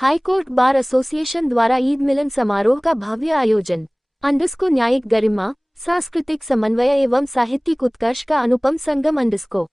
High court bar association द्वारा ईद मिलन समारोह का भव्य आयोजन। अंडस्को न्यायिक गरिमा, सांस्कृतिक समन्वय एवं साहित्यिक उत्कर्ष का अनुपम संगम। अंडस्को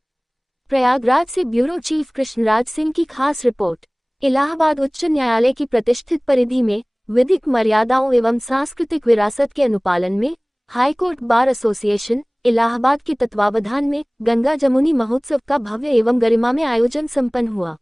प्रयागराज से ब्यूरो चीफ कृष्णराज सिंह की खास रिपोर्ट। इलाहाबाद उच्च न्यायालय की प्रतिष्ठित परिधि में विधिक मर्यादाओं एवं सांस्कृतिक विरासत के अनुपालन में हाईकोर्ट बार एसोसिएशन इलाहाबाद के तत्वावधान में गंगा जमुनी महोत्सव का भव्य एवं गरिमा में आयोजन संपन्न हुआ।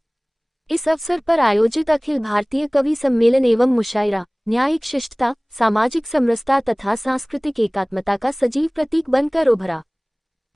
इस अवसर पर आयोजित अखिल भारतीय कवि सम्मेलन एवं मुशायरा न्यायिक शिष्टता, सामाजिक समरसता तथा सांस्कृतिक एकात्मता का सजीव प्रतीक बनकर उभरा।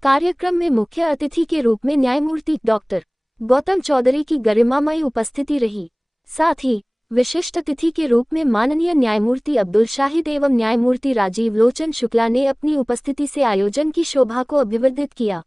कार्यक्रम में मुख्य अतिथि के रूप में न्यायमूर्ति डॉक्टर गौतम चौधरी की गरिमामयी उपस्थिति रही। साथ ही विशिष्ट अतिथि के रूप में माननीय न्यायमूर्ति अब्दुल शाहिद एवं न्यायमूर्ति राजीव लोचन शुक्ला ने अपनी उपस्थिति से आयोजन की शोभा को अभिवर्धित किया।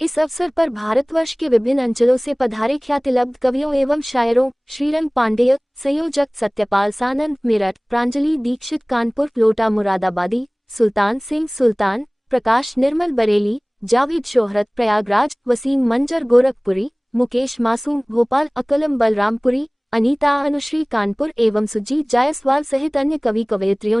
इस अवसर पर भारतवर्ष के विभिन्न अंचलों से पधारे ख्यातिलब्ध कवियों एवं शायरों श्रीरंग पांडेय, संयोजक सत्यपाल सानंद मेरठ, प्रांजलि दीक्षित कानपुर, लोटा मुरादाबादी, सुल्तान सिंह सुल्तान, प्रकाश निर्मल बरेली, जावेद शोहरत प्रयागराज, वसीम मंजर गोरखपुरी, मुकेश मासूम भोपाल, अकलम बलरामपुरी, अनीता अनुश्री कानपुर एवं सुजीत जायसवाल सहित अन्य कवि कवयित्रियों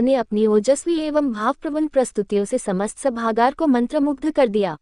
ने अपनी ओजस्वी एवं भावप्रवण प्रस्तुतियों से समस्त सभागार को मंत्रमुग्ध कर दिया।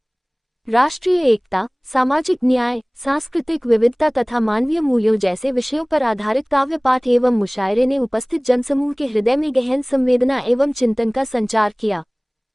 राष्ट्रीय एकता, सामाजिक न्याय, सांस्कृतिक विविधता तथा मानवीय मूल्यों जैसे विषयों पर आधारित काव्य पाठ एवं मुशायरे ने उपस्थित जनसमूह के हृदय में गहन संवेदना एवं चिंतन का संचार किया।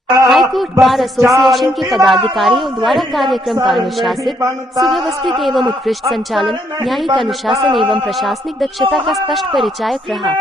हाईकोर्ट बार एसोसिएशन के पदाधिकारियों द्वारा कार्यक्रम का अनुशासित, सुव्यवस्थित एवं उत्कृष्ट संचालन, न्यायिक अनुशासन एवं प्रशासनिक दक्षता का स्पष्ट परिचायक रहा।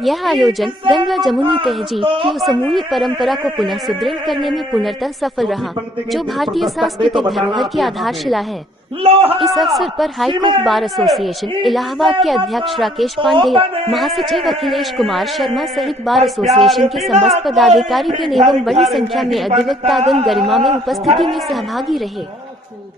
यह आयोजन गंगा जमुनी तहजीब की उस अमूल्य परंपरा को पुनः सुदृढ़ करने में पूर्णतः सफल रहा, जो भारतीय सांस्कृतिक धरोहर की आधारशिला है। इस अवसर पर हाईकोर्ट बार एसोसिएशन इलाहाबाद के अध्यक्ष राकेश पांडेय, महासचिव अखिलेश कुमार शर्मा सहित बार एसोसिएशन के समस्त पदाधिकारीगण एवं बड़ी संख्या में अधिवक्तागण गरिमा में उपस्थिति में सहभागी रहे।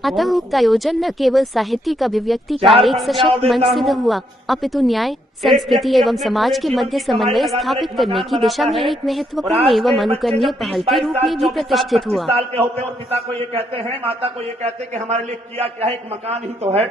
अतः उक्त आयोजन न केवल साहित्यिक अभिव्यक्ति का एक सशक्त मंच सिद्ध हुआ, अपितु न्याय, संस्कृति एवं समाज के मध्य समन्वय स्थापित करने की दिशा में एक महत्वपूर्ण एवं अनुकरणीय पहल के रूप में भी प्रतिष्ठित हुआ। साल के होते और पिता को ये कहते हैं, माता को ये कहते हैं कि हमारे लिए किया क्या है, एक मकान ही तो है।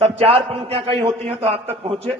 तब चार पंक्तियां कहीं होती हैं तो आप तक पहुंचे।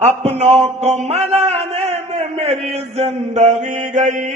अपनों को मनाने में मेरी जिंदगी गई,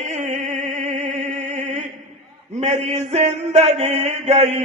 मेरी जिंदगी गई,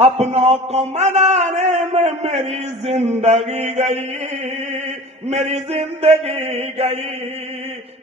अपनों को मनाने में मेरी जिंदगी गई, मेरी जिंदगी गई।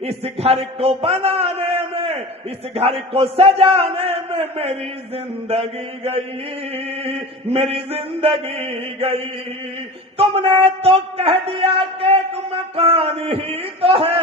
इस घर को बनाने में, इस घर को सजाने में मेरी जिंदगी गई, मेरी जिंदगी गई। तुमने तो कह दिया कि एक मकान ही तो है,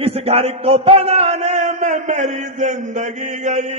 इस घर को बनाने में मेरी जिंदगी गई,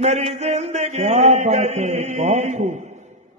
मेरी जिंदगी गई।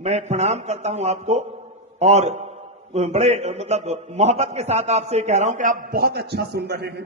मैं प्रणाम करता हूं आपको और बड़े मोहब्बत के साथ आपसे कह रहा हूं कि आप बहुत अच्छा सुन रहे हैं,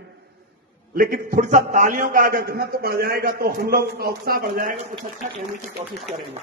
लेकिन थोड़ी सा तालियों का अगर घनत्व बढ़ जाएगा तो हम लोग का उत्साह बढ़ जाएगा, कुछ अच्छा कहने की कोशिश करेंगे।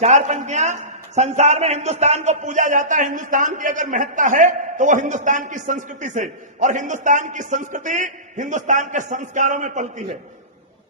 चार पंक्तियां। संसार में हिंदुस्तान को पूजा जाता है। हिंदुस्तान की अगर महत्ता है तो वो हिंदुस्तान की संस्कृति से, और हिंदुस्तान की संस्कृति हिंदुस्तान के संस्कारों में पलती है।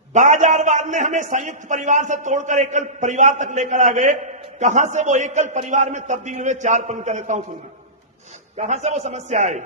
बाजारवाद ने हमें संयुक्त परिवार से तोड़कर एकल परिवार तक लेकर आ गए। कहां से वो एकल परिवार में तब्दील हुए? चार पंक्तियां लेता हूं सुनना। कहां से वो समस्या आई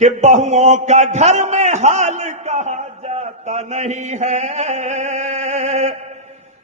कि बहुओं का घर में हाल कहा जाता नहीं है,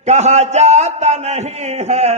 कहा जाता नहीं है।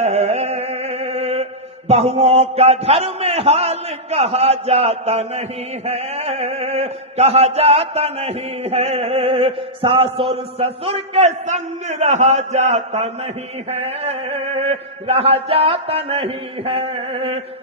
बहुओं का घर में हाल कहा जाता नहीं है, कहा जाता नहीं है। सास और ससुर के संग रहा जाता नहीं है, रहा जाता नहीं है।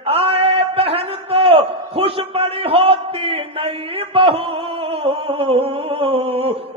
आए बहन तो खुश बड़ी होती नई बहू,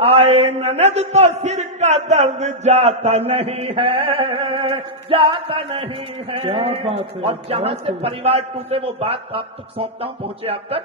आए ननद तो सिर का दर्द जाता नहीं है, जाता नहीं है। क्या बात है। और जहां से परिवार टूटे वो बात आप तक सौंपता हूं, पहुंचे आप तक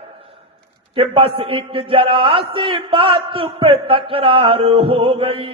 कि बस एक जरा सी बात पे तकरार हो गई,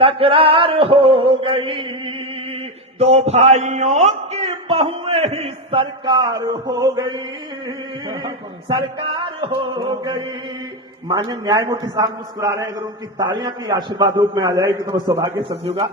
तकरार हो गई। दो भाइयों की बहुएं ही सरकार हो गई, सरकार हो गई। माननीय न्यायमूर्ति साहब मुस्कुरा रहे हैं, अगर उनकी तालियां भी आशीर्वाद रूप में आ जाएगी तो मैं सौभाग्य समझूंगा।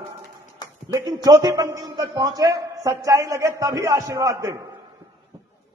लेकिन चौथी पंक्ति उन तक पहुंचे, सच्चाई लगे तभी आशीर्वाद दें।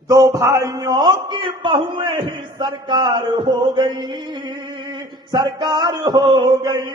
दो भाइयों की बहुएं ही सरकार हो गई, सरकार हो गई।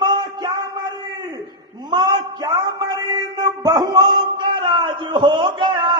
मां क्या मरी, मां क्या मरी, इन बहुओं का राज हो गया।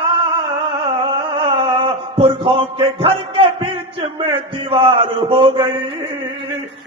पुरखों के घर के बीच में दीवार हो गई,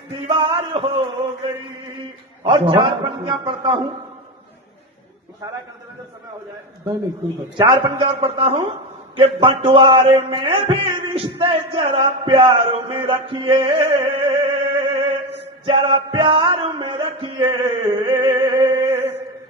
दीवार हो गई। और चार पंक्तियां पढ़ता हूं, इशारा कर देना जब समय हो जाए। चार पंक्तियां और पढ़ता हूं कि बंटवारे में भी रिश्ते जरा प्यार में रखिए, जरा प्यार में रखिए।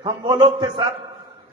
हम वो लोग थे सर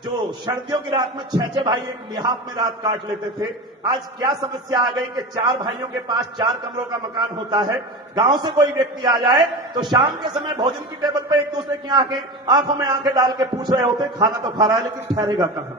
जो सर्दियों की रात में 6 भाई एक लिहाफ में रात काट लेते थे। आज क्या समस्या आ गई कि 4 भाइयों के पास 4 कमरों का मकान होता है। गांव से कोई व्यक्ति आ जाए तो शाम के समय भोजन की टेबल पे एक दूसरे की आंखों में आंखें डाल के पूछ रहे होते, खाना तो खा रहा है लेकिन ठहरेगा कहां।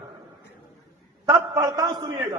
तब पढ़ता हूं, सुनिएगा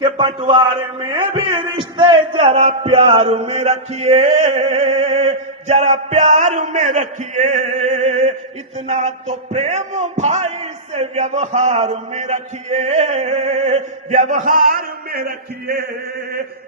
कि बंटवारे में भी रिश्ते जरा प्यार में रखिए, जरा प्यार में रखिए। इतना तो प्रेम भाई से व्यवहार में रखिए, व्यवहार में रखिए।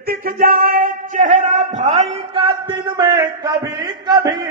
दिख जाए चेहरा भाई का दिन में कभी कभी,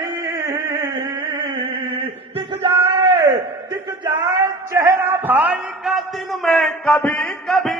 दिख जाए चेहरा भाई का दिन में कभी कभी।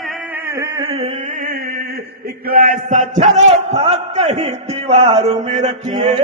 एक ऐसा झरोखा कहीं दीवार में रखिए,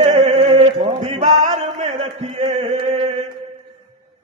दीवार में रखिए।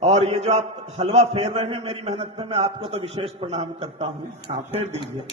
और ये जो आप हलवा फेर रहे हैं मेरी मेहनत पे, मैं आपको तो विशेष प्रणाम करता हूं। हाँ, फेर दीजिए।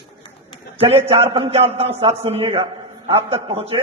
चलिए 4 पंक्तियां पढ़ता हूं, सब सुनिएगा, आप तक पहुंचे।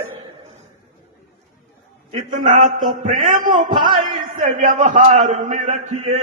इतना तो प्रेम भाई से व्यवहार में रखिए,